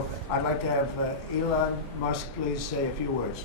So I'd like to have Elon Musk please say a few words.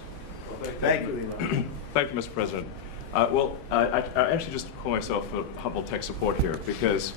Well, Thank you, Elon. Thank you, Mr. President. I actually just call myself a humble tech support here because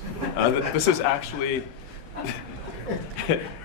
this is actually,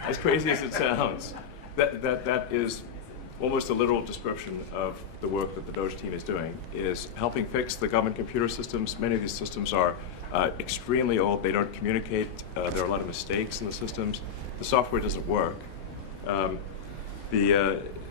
as crazy as it sounds, that is almost a literal description of the work that the Doge team is doing, is helping fix the government computer systems. Many of these systems are extremely old. They don't communicate. There are a lot of mistakes in the systems. The software doesn't work.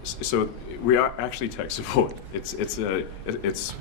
So we are actually tech support. It's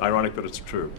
ironic, but it's true.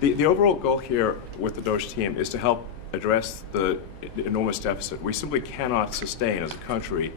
The overall goal here with the Doge team is to help address the enormous deficit. We simply cannot sustain as a country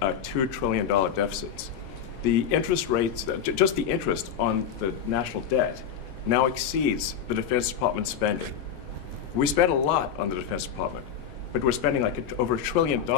$2 trillion deficits. The interest rates, just the interest on the national debt, now exceeds the Defense Department spending. We spend a lot on the Defense Department, but we're spending like over $1 trillion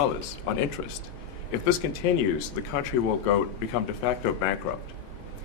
on interest. If this continues, the country will become de facto bankrupt.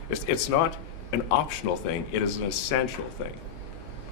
It's not an optional thing, it is an essential thing.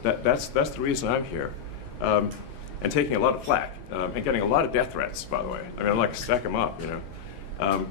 That's the reason I'm here. And taking a lot of flack, and getting a lot of death threats, by the way. I mean, I'd like to stack them up, you know.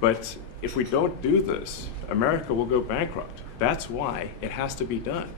But if we don't do this, America will go bankrupt. That's why it has to be done.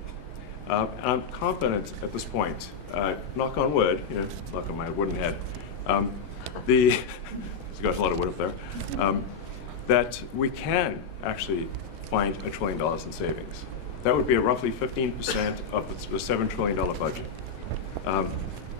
And I'm confident at this point, knock on wood, you know, knock on my wooden head, there's got a lot of wood up there, that we can actually find $1 trillion in savings. That would be roughly 15% of the $7 trillion budget.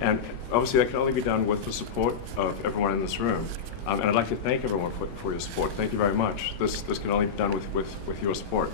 And obviously that can only be done with the support of everyone in this room. And I'd like to thank everyone for your support. Thank you very much. This can only be done with your support.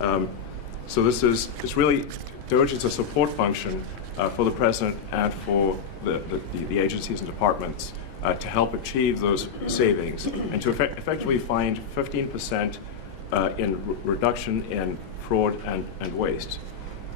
So it's really, Doge is a support function for the President and for the agencies and departments to help achieve those savings and to effectively find 15% in reduction in fraud and waste.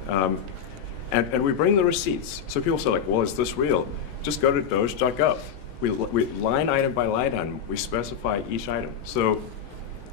And we bring the receipts. So people say, like, well, is this real? Just go to doge.gov. We line item by line item, we specify each item. So,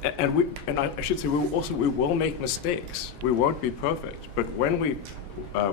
and I should say, we will make mistakes. We won't be perfect, but when we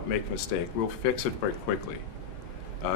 make a mistake, we'll fix it very quickly.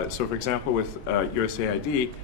So for example, with USAID,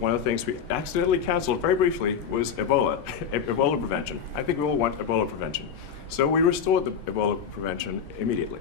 one of the things we accidentally canceled very briefly was Ebola, Ebola prevention. I think we all want Ebola prevention. So we restored the Ebola prevention immediately,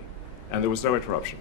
and there was no interruption.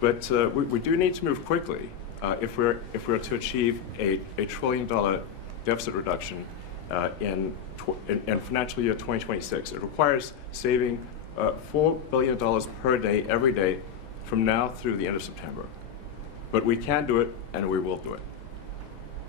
But we do need to move quickly if we're to achieve a $1 trillion deficit reduction in financial year 2026. It requires saving $4 billion per day, every day, from now through the end of September. But we can do it, and we will do it.